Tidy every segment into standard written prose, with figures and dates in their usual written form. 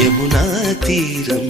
యమునా తీరం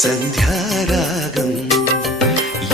సంధ్యారాగం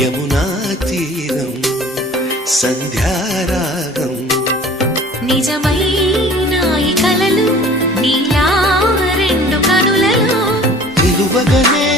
యమునా తీరం సంధ్యారాగం నిజమైన ఈ కలలు నీలా రెండు కనులలో నిలువగనే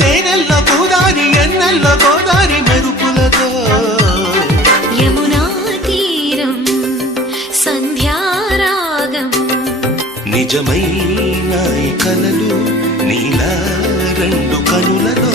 తేనెల్ల గోదారి ఎన్నెల్ల గోదారి మెరుపులతో యమునా తీరం సంధ్యారాగం నిజమైన ఈ కలలు నీలా రెండు కనులలో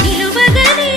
నిలువగనే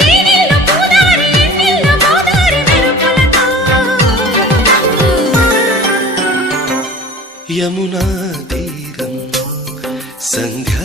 తేనెల్ల గోదారి ఎన్నెల్ల గోదారి మెరుపులతో యమునా తీరం సంధ్యా